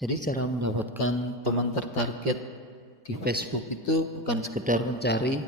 Jadi cara mendapatkan teman tertarget di Facebook itu bukan sekedar mencari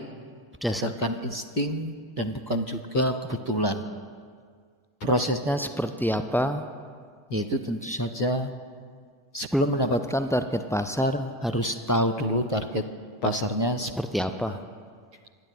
berdasarkan insting dan bukan juga kebetulan. Prosesnya seperti apa? Yaitu tentu saja sebelum mendapatkan target pasar harus tahu dulu target pasarnya seperti apa.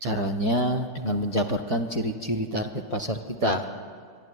Caranya dengan menjabarkan ciri-ciri target pasar kita.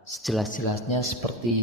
Sejelas-jelasnya seperti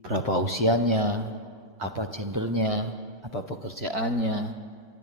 berapa usianya, apa gendernya, apa pekerjaannya,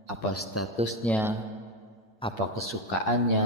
apa statusnya, apa kesukaannya,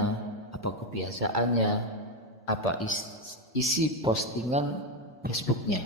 apa kebiasaannya, apa isi postingan Facebooknya.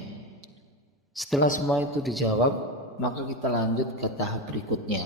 Setelah semua itu dijawab, maka kita lanjut ke tahap berikutnya,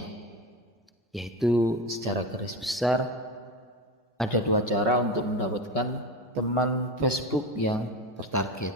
yaitu secara garis besar ada dua cara untuk mendapatkan teman Facebook yang tertarget.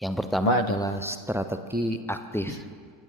Yang pertama adalah strategi aktif.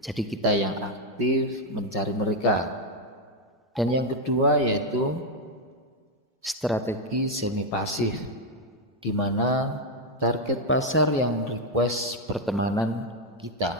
Jadi kita yang aktif mencari mereka. Dan yang kedua yaitu strategi semi pasif, di mana target pasar yang request pertemanan kita.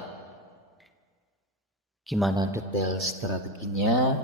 Gimana detail strateginya?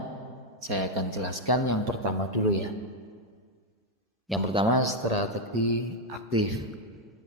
Saya akan jelaskan yang pertama dulu ya. Yang pertama strategi aktif.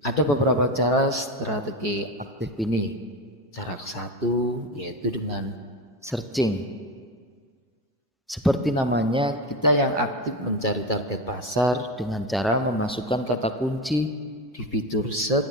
Ada beberapa cara strategi aktif ini. Cara satu yaitu dengan searching. Seperti namanya, kita yang aktif mencari target pasar dengan cara memasukkan kata kunci di fitur search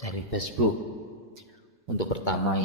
dari Facebook. Untuk pertama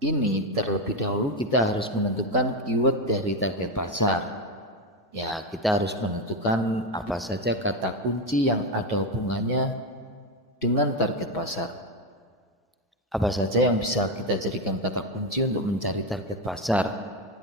ini terlebih dahulu kita harus menentukan keyword dari target pasar. Ya, kita harus menentukan apa saja kata kunci yang ada hubungannya dengan target pasar. Apa saja yang bisa kita jadikan kata kunci untuk mencari target pasar?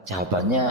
Jawabannya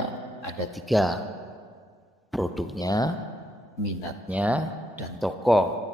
ada 3. Produknya, minatnya, dan toko.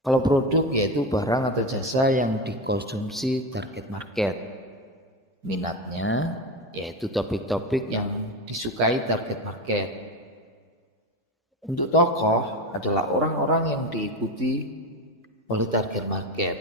Kalau produk yaitu barang atau jasa yang dikonsumsi target market. Minatnya yaitu topik-topik yang disukai target market. Untuk tokoh adalah orang-orang yang diikuti oleh target market.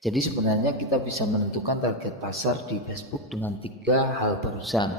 Jadi sebenarnya kita bisa menentukan target pasar di Facebook dengan 3 hal barusan.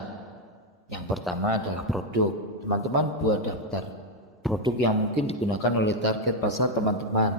Yang pertama adalah produk. Teman-teman buat daftar produk yang mungkin digunakan oleh target pasar teman-teman.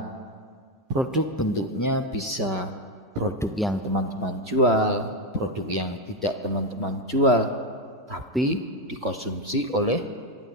Produk bentuknya bisa produk yang teman-teman jual, produk yang tidak teman-teman jual, tapi dikonsumsi oleh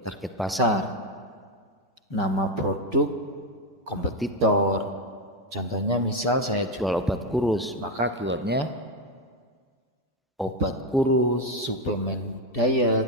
target pasar. Nama produk kompetitor. Contohnya misal saya jual obat kurus, maka keywordnya obat kurus, suplemen diet,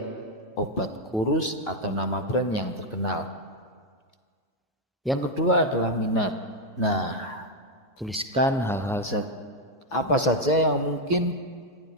obat kurus atau nama brand yang terkenal. Yang kedua adalah minat. Nah, tuliskan hal-hal apa saja yang mungkin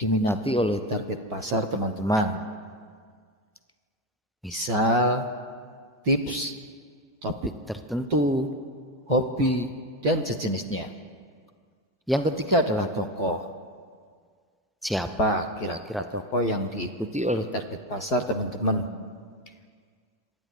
diminati oleh target pasar teman-teman. Misal tips, topik tertentu, hobi, dan sejenisnya. Yang ketiga adalah tokoh. Siapa kira-kira tokoh yang diikuti oleh target pasar teman-teman?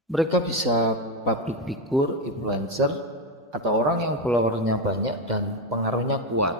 Mereka bisa public figure, influencer, atau orang yang followernya banyak dan pengaruhnya kuat,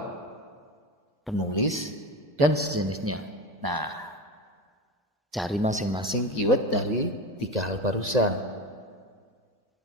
penulis, dan sejenisnya. Nah, cari masing-masing keyword dari 3 hal barusan.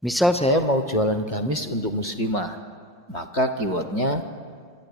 Misal saya mau jualan gamis untuk muslimah, maka keywordnya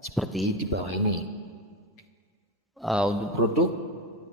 seperti di bawah ini. Untuk produk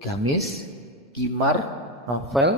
gamis, kimar, novel,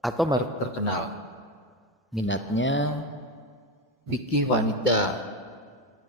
atau merek terkenal. Minatnya fikih wanita,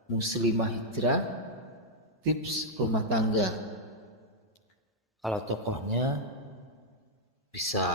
muslimah hijrah, tips rumah tangga. Kalau tokohnya bisa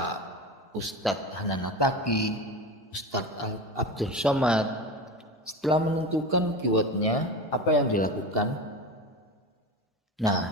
Ustadz Hanan Ataki, Ustadz Abdul Somad. Setelah menentukan keywordnya, apa yang dilakukan? Nah,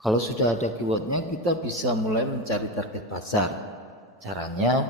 kalau sudah ada keywordnya, kita bisa mulai mencari target pasar. Caranya,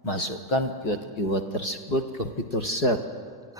masukkan keyword tersebut ke fitur search,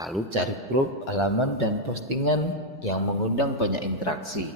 lalu cari grup, halaman, dan postingan yang mengundang banyak interaksi.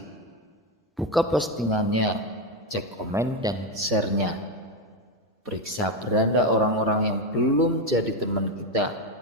Buka postingannya, cek komen dan share-nya. Periksa beranda orang-orang yang belum jadi teman kita.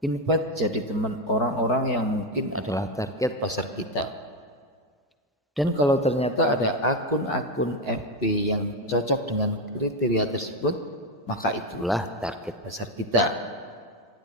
invite jadi teman orang-orang yang mungkin adalah target pasar kita. Dan kalau ternyata ada akun-akun FB yang cocok dengan kriteria tersebut, maka itulah target pasar kita.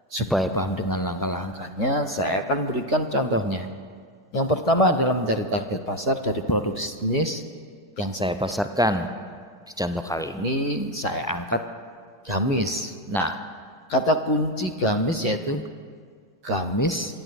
Supaya paham dengan langkah-langkahnya, saya akan berikan contohnya. Yang pertama adalah mencari target pasar dari produk bisnis yang saya pasarkan. Di contoh kali ini saya angkat gamis. Nah, kata kunci gamis yaitu gamis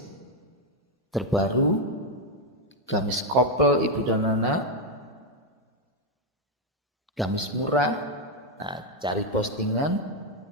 terbaru, gamis couple ibu dan anak, gamis murah. Nah, cari postingan,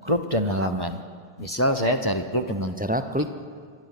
grup dan halaman. Misal saya cari grup dengan cara klik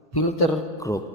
filter grup.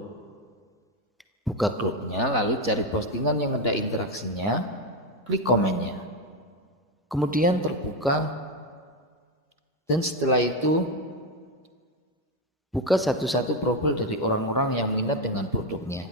Buka grupnya, lalu cari postingan yang ada interaksinya, klik komennya. Kemudian terbuka, dan setelah itu buka satu-satu profil dari orang-orang yang minat dengan produknya.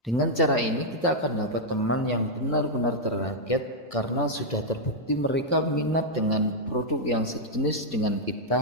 Dengan cara ini kita akan dapat teman yang benar-benar tertarget karena sudah terbukti mereka minat dengan produk yang sejenis dengan kita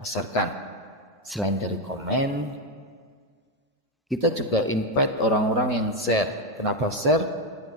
pasarkan. Selain dari komen, kita juga invite orang-orang yang share. Kenapa share?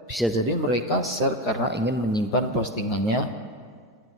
Bisa jadi mereka share karena ingin menyimpan postingannya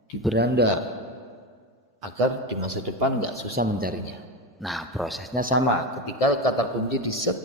di beranda agar di masa depan nggak susah mencarinya. Nah, prosesnya sama. Ketika kata kunci di set,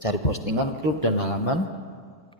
cari postingan, grup dan halaman.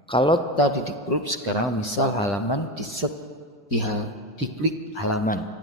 Kalau tadi di grup, sekarang misal halaman di set, diklik halaman.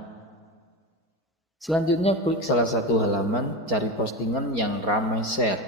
Selanjutnya klik salah satu halaman, cari postingan yang ramai share.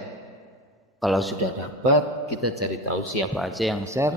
Kalau sudah dapat, kita cari tahu siapa aja yang share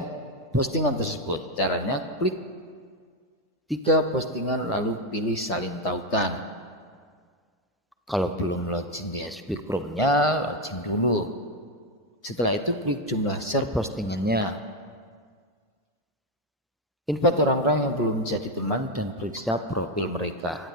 postingan tersebut. Caranya klik 3 postingan lalu pilih salin tautan. Kalau belum login di FB Chrome-nya, login dulu. Setelah itu klik jumlah share postingannya. Invite orang-orang yang belum jadi teman dan periksa profil mereka.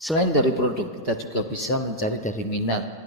Selain dari produk, kita juga bisa mencari dari minat.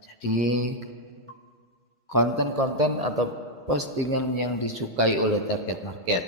Jadi konten-konten atau postingan yang disukai oleh target market.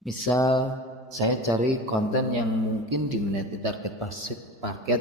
Misal saya cari konten yang mungkin diminati target market.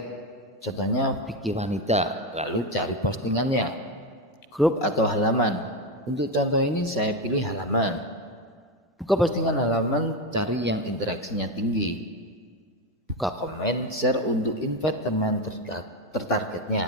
Contohnya Vicky wanita, lalu cari postingannya, grup atau halaman. Untuk contoh ini saya pilih halaman. Buka postingan halaman, cari yang interaksinya tinggi. Buka komen, share untuk invite teman tertargetnya.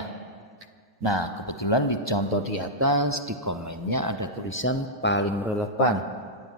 Nah, kebetulan di contoh di atas, di komennya ada tulisan paling relevan.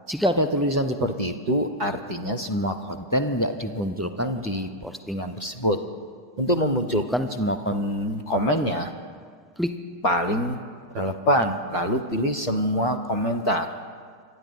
Jika ada tulisan seperti itu, artinya semua konten nggak dimunculkan di postingan tersebut. Untuk memunculkan semua komennya, klik paling relevan, lalu pilih semua komentar.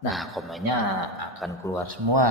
Nah, komennya akan keluar semua.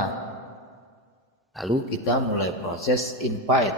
Lalu kita mulai proses invite.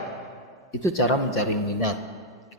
Itu cara mencari minat.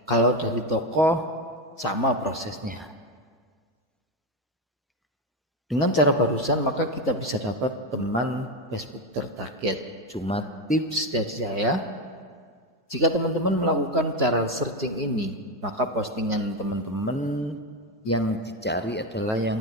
Kalau dari toko, sama prosesnya. Dengan cara barusan, maka kita bisa dapat teman Facebook tertarget. Cuma tips dari saya, jika teman-teman melakukan cara searching ini, maka postingan teman-teman yang dicari adalah yang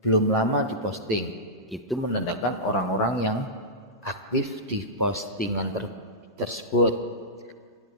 belum lama diposting. Itu menandakan orang-orang yang aktif di postingan tersebut.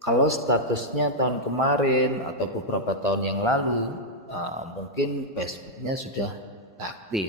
Kalau statusnya tahun kemarin atau beberapa tahun yang lalu, mungkin Facebooknya sudah aktif.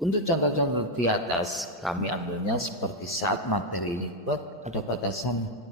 Untuk contoh-contoh di atas, kami ambilnya seperti saat materi ini buat ada batasan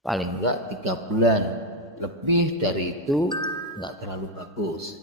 paling enggak 3 bulan, lebih dari itu enggak terlalu bagus.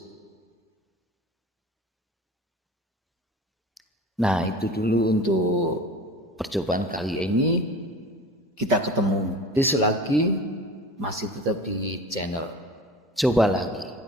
Nah, itu dulu untuk percobaan kali ini. Kita ketemu besok lagi, masih tetap di channel Coba Lagi.